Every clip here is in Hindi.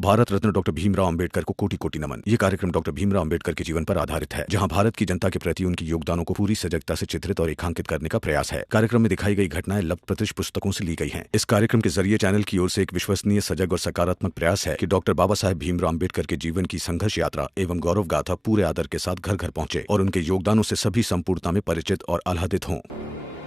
भारत रत्न डॉक्टर भीमराव अंबेडकर को कोटि कोटि नमन। ये कार्यक्रम डॉक्टर भीमराव अंबेडकर के जीवन पर आधारित है, जहां भारत की जनता के प्रति उनके योगदानों को पूरी सजगता से चित्रित और रेखांकित करने का प्रयास है। कार्यक्रम में दिखाई गई घटनाएं लब्ध पुस्तकों से ली गई हैं। इस कार्यक्रम के जरिए चैनल की ओर से एक विश्वसनीय, सजग और सकारात्मक प्रयास है कि डॉक्टर बाबा साहेब भीमराव अंबेडकर के जीवन की संघर्ष यात्रा एवं गौरव गाथा पूरे आदर के साथ घर घर पहुंचे और उनके योगदानों से सभी संपूर्णता में परिचित और आह्लादित हों।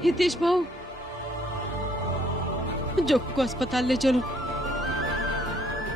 हितेश भाऊ, जोकू को अस्पताल ले चलो,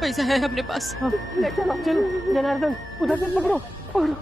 पैसा है अपने पास। ले चलो चलो जनार्दन, उधर से पकड़ो पकड़ो।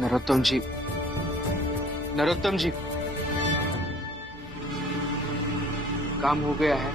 नरोत्तम जी, नरोत्तम जी, काम हो गया है।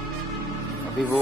अभी वो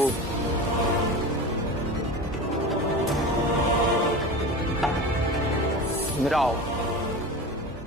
भीमराव,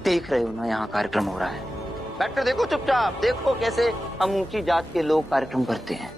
देख रहे हो ना यहाँ कार्यक्रम हो रहा है। बैठकर देखो, चुपचाप देखो कैसे हम ऊंची जात के लोग कार्यक्रम करते हैं।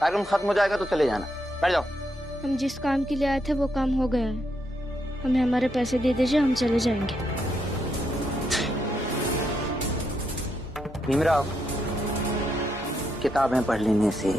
कार्यक्रम खत्म हो जाएगा तो चले जाना, बैठ जाओ। हम जिस काम के लिए आए थे वो काम हो गया है, हमें हमारे पैसे दे दीजिए, हम चले जाएंगे। भीमराव, किताबें पढ़ लेने से,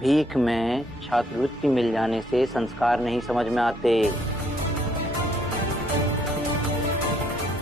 भीख में छात्रवृत्ति मिल जाने से संस्कार नहीं समझ में आते।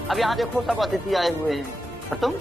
अब यहाँ देखो, सब अतिथि आए हुए हैं और तुम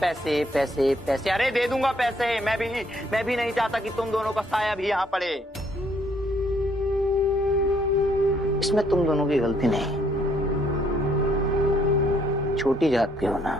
पैसे पैसे पैसे। अरे दे दूंगा पैसे, मैं भी नहीं चाहता कि तुम दोनों का साया भी यहाँ पड़े। इसमें तुम दोनों की गलती नहीं। छोटी जात के हो ना,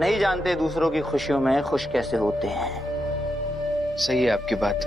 नहीं जानते दूसरों की खुशियों में खुश कैसे होते हैं। सही है आपकी बात।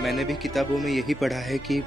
मैंने भी किताबों में यही पढ़ा है कि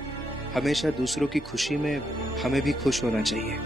हमेशा दूसरों की खुशी में हमें भी खुश होना चाहिए।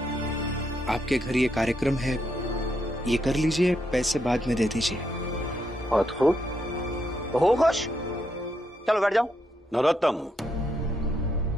आपके घर ये कार्यक्रम है, ये कर लीजिए, पैसे बाद में दे दीजिए। बहुत खूब, हो खुश, चलो बैठ जाओ। नरोत्तम,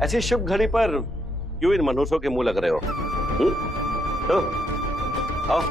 ऐसी शुभ घड़ी पर क्यों इन मनुष्यों के मुंह लग रहे हो? तो आओ।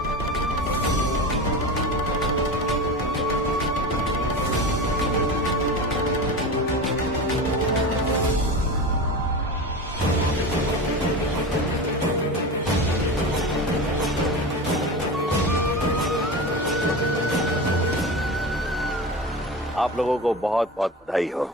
आप लोगों को बहुत बहुत बधाई हो।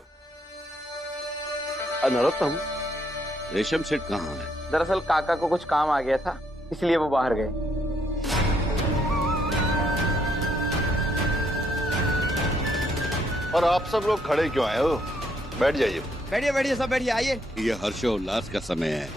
नरोत्तम, रेशम सेठ कहाँ है? दरअसल काका को कुछ काम आ गया था, इसलिए वो बाहर गए। और आप सब लोग खड़े क्यों आए हो? बैठ जाइए। बैठिए बैठिए, सब बैठिए, आइए। ये हर्षोल्लास का समय है।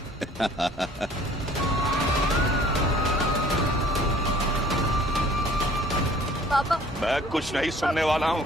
पापा, मैं कुछ नहीं सुनने वाला हूँ।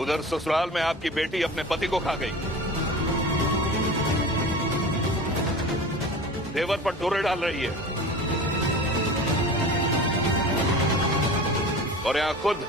उधर ससुराल में आपकी बेटी अपने पति को खा गई, देवर पर डोरे डाल रही है, और यहाँ खुद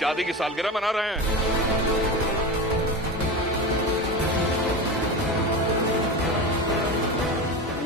शादी की सालगिरह मना रहे हैं।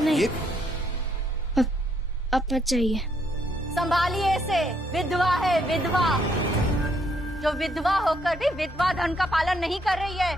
नहीं, अब मत चाहिए। संभालिए इसे, विधवा है, विधवा जो विधवा होकर भी विधवा धन का पालन नहीं कर रही है,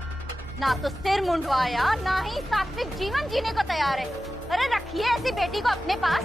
ना तो सिर मुंडवाया, ना ही सात्विक जीवन जीने को तैयार है। अरे रखिए ऐसी बेटी को अपने पास।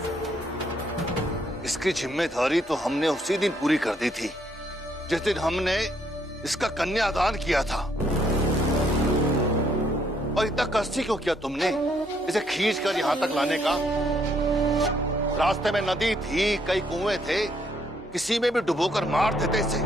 इसकी जिम्मेदारी तो हमने उसी दिन पूरी कर दी थी जिस दिन हमने इसका कन्यादान किया था। और इतना कष्ट क्यों किया तुमने इसे खींच कर यहाँ तक लाने का? रास्ते में नदी थी, कई कुएं थे, किसी में भी डुबोकर मार देते इसे।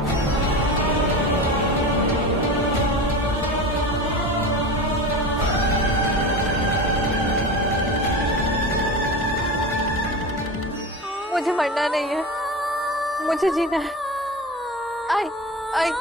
मुझे मरना नहीं है, मुझे जीना है। आई आई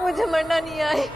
मुझे मरना नहीं है। आई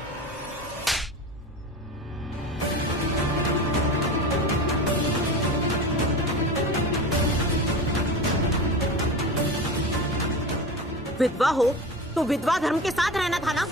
विधवा हो तो विधवा धर्म के साथ रहना था ना।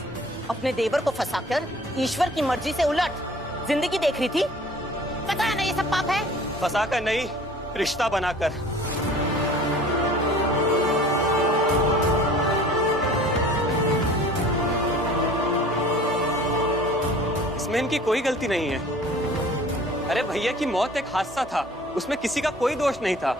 अपने देवर को फंसाकर ईश्वर की मर्जी से उलट जिंदगी देख रही थी। पता है ना ये सब पाप है। फंसाकर नहीं, रिश्ता बनाकर। इसमें इनकी कोई गलती नहीं है। अरे भैया की मौत एक हादसा था, उसमें किसी का कोई दोष नहीं था।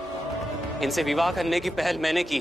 इनसे विवाह करने की पहल मैंने की,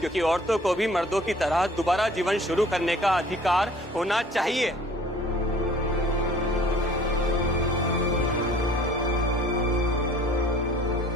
क्योंकि औरतों को भी मर्दों की तरह दोबारा जीवन शुरू करने का अधिकार होना चाहिए।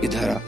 इधर आ।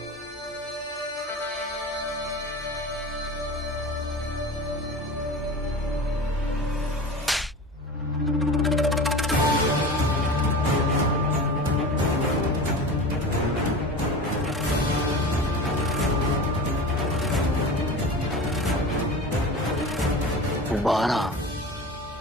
दोबारा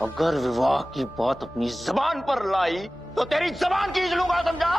अगर विवाह की बात अपनी जबान पर लाई तो तेरी जबान खींच लूंगा, समझा?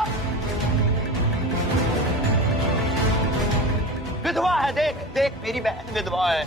विधवा है, देख देख मेरी बहन विधवा है।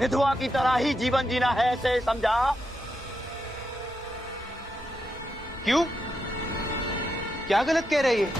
विधवा की तरह ही जीवन जीना है, ऐसे समझा? क्यों? क्या गलत कह रही है?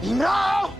भीमराव,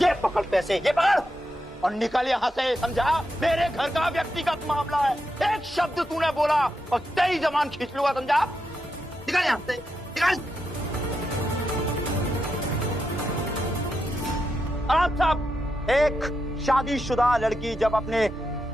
ये पकड़ पैसे, ये पकड़ और निकल यहां से, समझा? मेरे घर का व्यक्तिगत मामला है। एक शब्द तूने बोला और तेरी जबान खींच लूंगा, समझा? निकल यहां से, निकल। आप सब, एक शादीशुदा लड़की जब अपने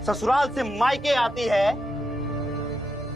ससुराल से मायके आती है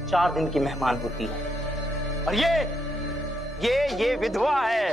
4 दिन की मेहमान होती है, और ये विधवा है।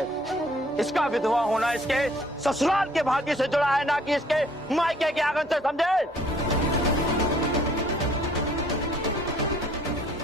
इसका विधवा होना इसके ससुराल के भाग्य से जुड़ा है, ना कि इसके मायके के आंगन से, समझे?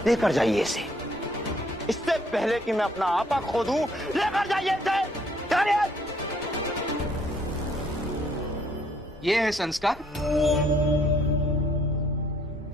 लेकर जाइए इसे, इससे पहले कि मैं अपना आपा खो दूं। लेकर जाइए इसे। ये है संस्कार?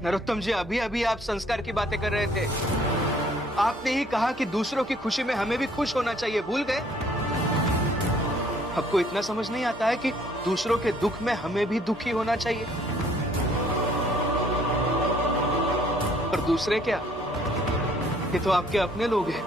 नरोत्तम जी, अभी अभी आप संस्कार की बातें कर रहे थे। आपने ही कहा कि दूसरों की खुशी में हमें भी खुश होना चाहिए, भूल गए? आपको इतना समझ नहीं आता है कि दूसरों के दुख में हमें भी दुखी होना चाहिए? और दूसरे क्या, ये तो आपके अपने लोग हैं।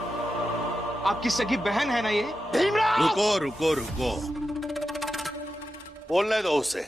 आपकी सगी बहन है ना ये? रुको रुको रुको, बोलने दो उसे।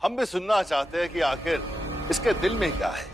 हम भी सुनना चाहते हैं कि आखिर इसके दिल में क्या है।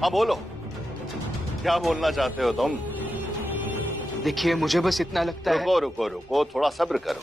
हाँ बोलो, क्या बोलना चाहते हो तुम? देखिए, मुझे बस इतना लगता है। रुको रुको रुको, थोड़ा सब्र करो।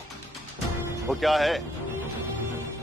वो क्या है,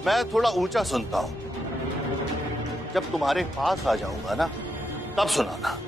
मैं थोड़ा ऊंचा सुनता हूं। जब तुम्हारे पास आ जाऊंगा ना, तब सुनाना।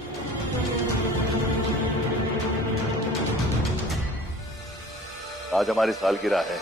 आज हमारी सालगिरह है,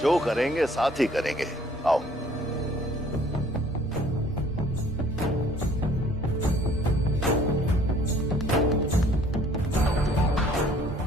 जो करेंगे साथ ही करेंगे। आओ।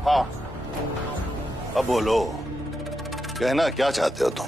हाँ, अब बोलो, कहना क्या चाहते हो तुम?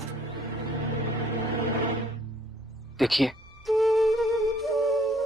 देखिए,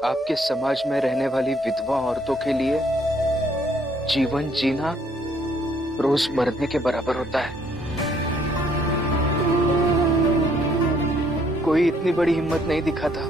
आपके समाज में रहने वाली विधवा औरतों के लिए जीवन जीना रोज मरने के बराबर होता है। कोई इतनी बड़ी हिम्मत नहीं दिखाता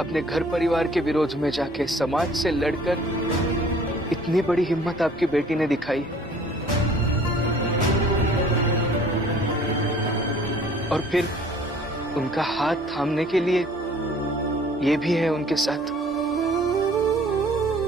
अपने घर परिवार के विरोध में जाके। समाज से लड़कर इतनी बड़ी हिम्मत आपकी बेटी ने दिखाई है, और फिर उनका हाथ थामने के लिए ये भी है उनके साथ।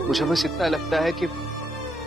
मुझे बस इतना लगता है कि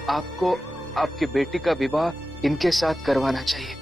आपको आपकी बेटी का विवाह इनके साथ करवाना चाहिए।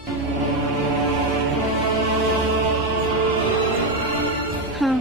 हाँ,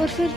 और फिर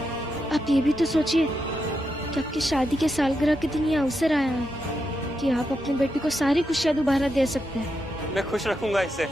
आप ये भी तो सोचिए कि आपकी शादी के सालगिरह के दिन ये अवसर आया है कि आप अपनी बेटी को सारी खुशियां दोबारा दे सकते हैं। मैं खुश रखूंगा इसे।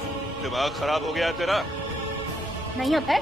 दिमाग खराब हो गया तेरा? नहीं होता है,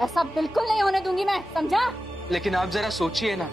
ऐसा बिल्कुल नहीं होने दूंगी मैं, समझा? लेकिन आप जरा सोचिए ना,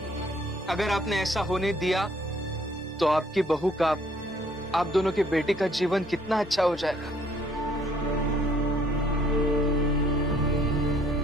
अगर आपने ऐसा होने दिया तो आपकी बहू का, आप दोनों की बेटी का जीवन कितना अच्छा हो जाएगा।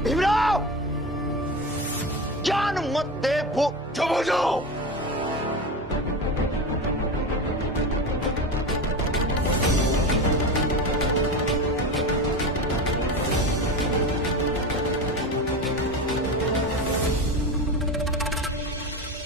भीमराव, जान मत दे वो। चुप हो जाओ।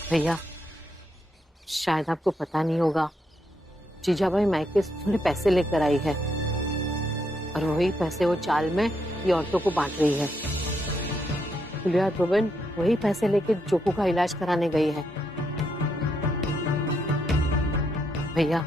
भैया, शायद आपको पता नहीं होगा, जीजाबाई मायके से थोड़े पैसे लेकर आई है और वही पैसे वो चाल में ये औरतों को बांट रही है। फुलिया तो बहन वही पैसे लेके जोकू का इलाज कराने गई है। भैया,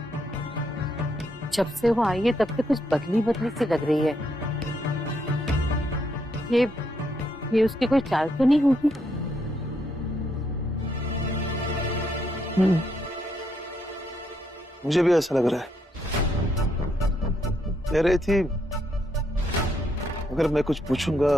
जब से वो आई है तब से कुछ बदली बदली सी लग रही है। ये उसकी कोई चाल तो नहीं होगी? मुझे भी ऐसा लग रहा है। कह रही थी अगर मैं कुछ पूछूंगा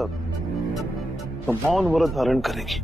तो मौन व्रत धारण करेगी,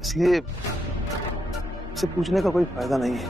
इसलिए इसे पूछने का कोई फायदा नहीं है।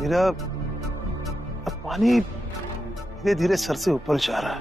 मेरा अब पानी धीरे धीरे सर से ऊपर जा रहा है।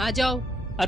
आ जाओ।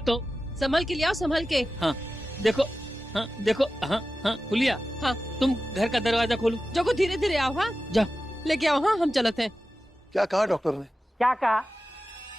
तो संभल के ले आओ, संभल के। हाँ देखो, हाँ देखो, हाँ हाँ फुलिया, हाँ तुम घर का दरवाजा खोलो। जोको धीरे धीरे आओ। हाँ जा लेके आओ। हाँ हम चलते हैं। क्या कहा डॉक्टर ने? क्या कहा?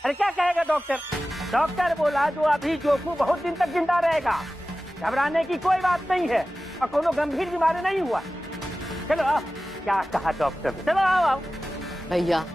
अरे क्या कहेगा डॉक्टर? डॉक्टर बोला जो अभी जोकू बहुत दिन तक जिंदा रहेगा, घबराने की कोई बात नहीं है और कोनो गंभीर बीमारी नहीं हुआ। चलो आओ। क्या कहा डॉक्टर ने? चलो आओ आओ। भैया,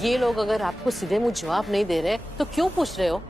ये लोग अगर आपको सीधे मुंह जवाब नहीं दे रहे तो क्यों पूछ रहे हो?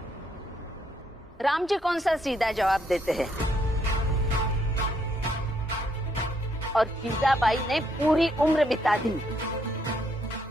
राम जी कौन सा सीधा जवाब देते हैं? और जीजाबाई ने पूरी उम्र बिता दी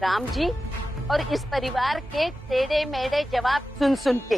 राम जी और इस परिवार के टेढ़े मेढ़े जवाब सुन सुन के।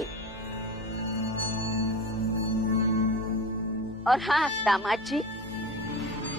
और हाँ दामाद जी,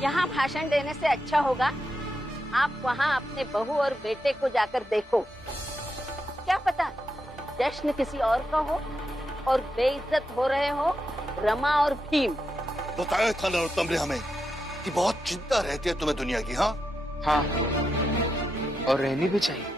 यहाँ भाषण देने से अच्छा होगा आप वहाँ अपने बहू और बेटे को जाकर देखो। क्या पता जश्न किसी और का हो और बेइज्जत हो रहे हो रमा और भीम। बताया था नरोत्तम ने हमें कि बहुत चिंता रहती है तुम्हें दुनिया की। हाँ हाँ, और रहनी भी चाहिए।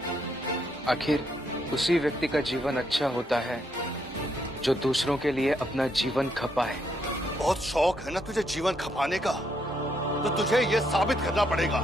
आखिर उसी व्यक्ति का जीवन अच्छा होता है जो दूसरों के लिए अपना जीवन खपाए। बहुत शौक है ना तुझे जीवन खपाने का, तो तुझे ये साबित करना पड़ेगा।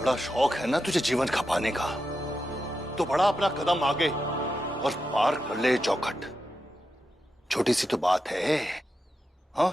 बड़ा शौक है ना तुझे जीवन खपाने का, तो बड़ा अपना कदम आगे और पार कर ले चौखट। छोटी सी तो बात है। हाँ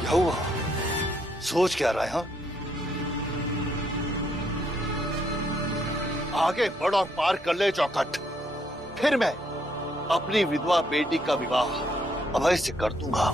क्या हुआ? सोच क्या रहा है? हाँ आगे बढ़ और पार कर ले चौखट, फिर मैं अपनी विधवा बेटी का विवाह अभय से कर दूंगा।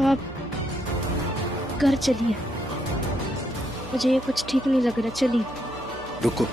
आप घर चलिए, मुझे ये कुछ ठीक नहीं लग रहा। चलिए। रुको।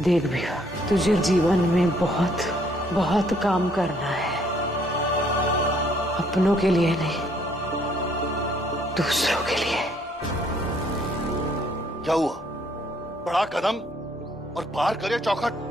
देख भैया, तुझे जीवन में बहुत बहुत काम करना है, अपनों के लिए नहीं, दूसरों के लिए। क्या हुआ? बड़ा कदम और पार करे चौखट।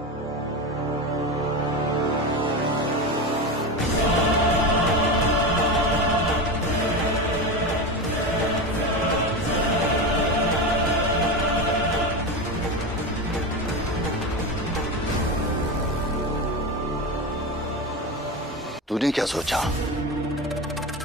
तूने क्या सोचा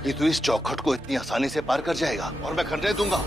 कि तू इस चौखट को इतनी आसानी से पार कर जाएगा और मैं करने दूंगा?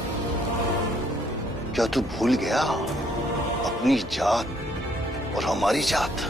क्या तू भूल गया अपनी जात और हमारी जात?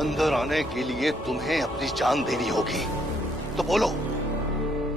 अंदर आने के लिए तुम्हें अपनी जान देनी होगी। तो बोलो,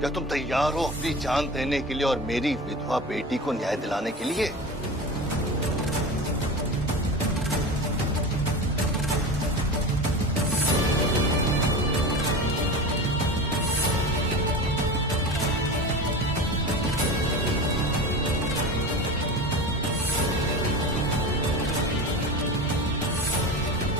क्या तुम तैयार हो अपनी जान देने के लिए और मेरी विधवा बेटी को न्याय दिलाने के लिए?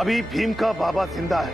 अभी भीम का बाबा जिंदा है,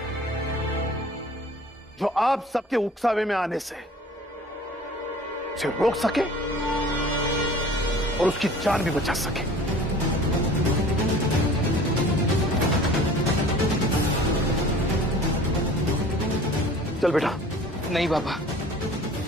जो आप सबके उकसावे में आने से उसे रोक सके और उसकी जान भी बचा सके। चल बेटा। नहीं बाबा,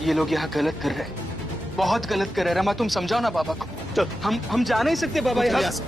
ये लोग यहाँ गलत कर रहे हैं, बहुत गलत कर रहे हैं। रमा तुम समझाओ ना बाबा को। चल। हम जा नहीं सकते बाबा यहाँ से।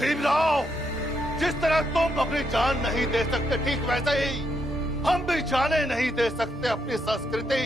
भीमराव, जिस तरह तुम अपनी जान नहीं दे सकते, ठीक वैसे ही हम भी जाने नहीं दे सकते अपनी संस्कृति,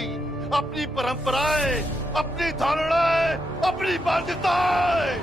अपनी परंपराएं, अपनी धारणाएं, अपनी मान्यताएं।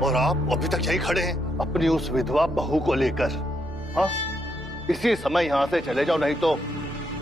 और आप अभी तक यही खड़े हैं अपनी उस विधवा बहू को लेकर। हाँ, इसी समय यहाँ से चले जाओ, नहीं तो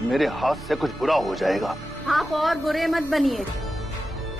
मेरे हाथ से कुछ बुरा हो जाएगा। आप और बुरे मत बनिए,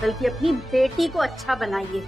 बल्कि अपनी बेटी को अच्छा बनाइए।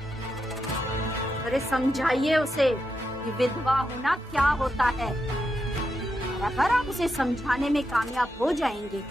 अरे समझाइए उसे कि विधवा होना क्या होता है। और अगर आप उसे समझाने में कामयाब हो जाएंगे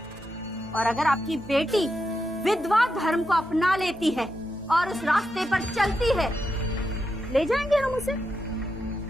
और अगर आपकी बेटी विधवा धर्म को अपना लेती है और उस रास्ते पर चलती है, ले जाएंगे हम उसे।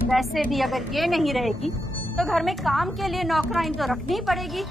वैसे भी अगर ये नहीं रहेगी तो घर में काम के लिए नौकरानी तो रखनी पड़ेगी।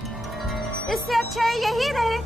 इससे अच्छा है यही रहे,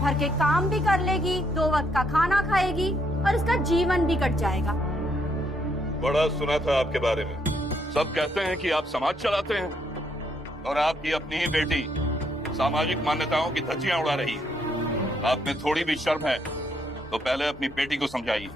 घर के काम भी कर लेगी, 2 वक्त का खाना खाएगी और इसका जीवन भी कट जाएगा। बड़ा सुना था आपके बारे में, सब कहते हैं कि आप समाज चलाते हैं और आपकी अपनी ही बेटी सामाजिक मान्यताओं की धज्जियां उड़ा रही है। आप में थोड़ी भी शर्म है तो पहले अपनी बेटी को समझाइए।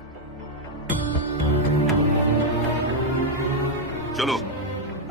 चलो।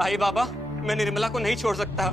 आई बाबा, मैं निर्मला को नहीं छोड़ सकता।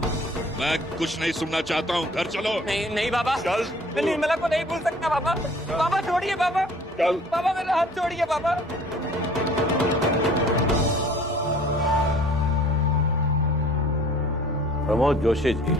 मैं कुछ नहीं सुनना चाहता हूँ, घर चलो। नहीं नहीं बाबा, चल। मैं निर्मला को नहीं भूल सकता बाबा। बाबा छोड़िए बाबा। चल। बाबा मेरा हाथ छोड़िए बाबा। प्रमोद जोशी जी,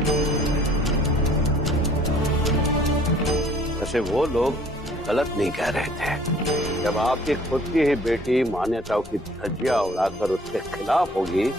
वैसे वो लोग गलत नहीं कह रहे थे। जब आपकी खुद की ही बेटी मान्यताओं की धज्जियां उड़ाकर उसके खिलाफ होगी,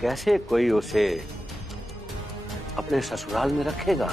कैसे कोई उसे अपने ससुराल में रखेगा?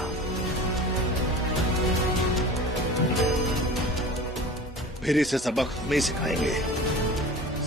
फिर इसे सबक हम ही सिखाएंगे।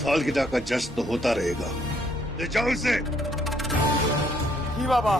सालगिरह का जश्न तो होता रहेगा। ले जाओ इसे। जी बाबा।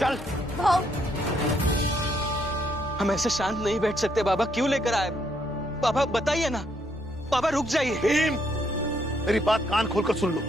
चल। हम ऐसे शांत नहीं बैठ सकते बाबा, क्यों लेकर आए? बाबा बताइए ना। बाबा रुक जाइए। भीम, मेरी बात कान खोलकर सुन लो।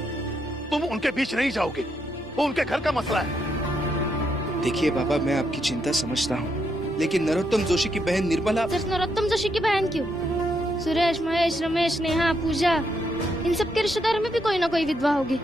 तुम उनके बीच नहीं जाओगे, वो उनके घर का मसला है। देखिए बाबा, मैं आपकी चिंता समझता हूँ, लेकिन नरोत्तम जोशी की बहन निर्मला। सिर्फ नरोत्तम जोशी की बहन क्यों? सुरेश, महेश, रमेश, नेहा, पूजा, इन सबके रिश्तेदारों में भी कोई ना कोई विधवा होगी।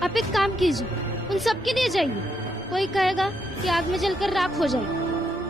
आप एक काम कीजिए, उन सबके लिए जाइए। कोई कहेगा कि आग में जलकर राख हो जाए,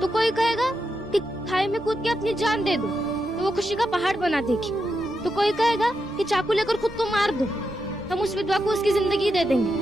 तो कोई कहेगा कि खाई में कूद के अपनी जान दे दो, तो वो खुशी का पहाड़ बना देगी। तो कोई कहेगा कि चाकू लेकर खुद को मार दो, हम उस विधवा को उसकी जिंदगी दे देंगे।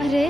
अरे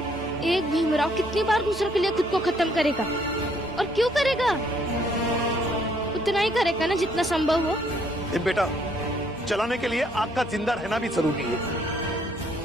एक भीमराव कितनी बार दूसरों के लिए खुद को खत्म करेगा? और क्यों करेगा? वो उतना ही करेगा ना जितना संभव हो। बेटा, जलाने के लिए आग का जिंदा रहना भी जरूरी है,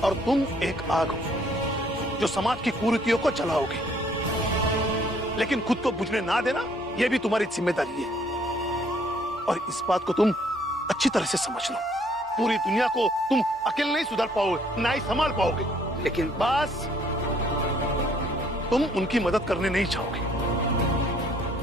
और तुम एक आग हो जो समाज की कुरीतियों को जलाओगे, लेकिन खुद को बुझने ना देना यह भी तुम्हारी जिम्मेदारी है। और इस बात को तुम अच्छी तरह से समझ लो, पूरी दुनिया को तुम अकेले नहीं सुधार पाओगे, ना ही संभाल पाओगे, लेकिन बस तुम उनकी मदद करने नहीं चाहोगे,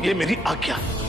ये मेरी आज्ञा है।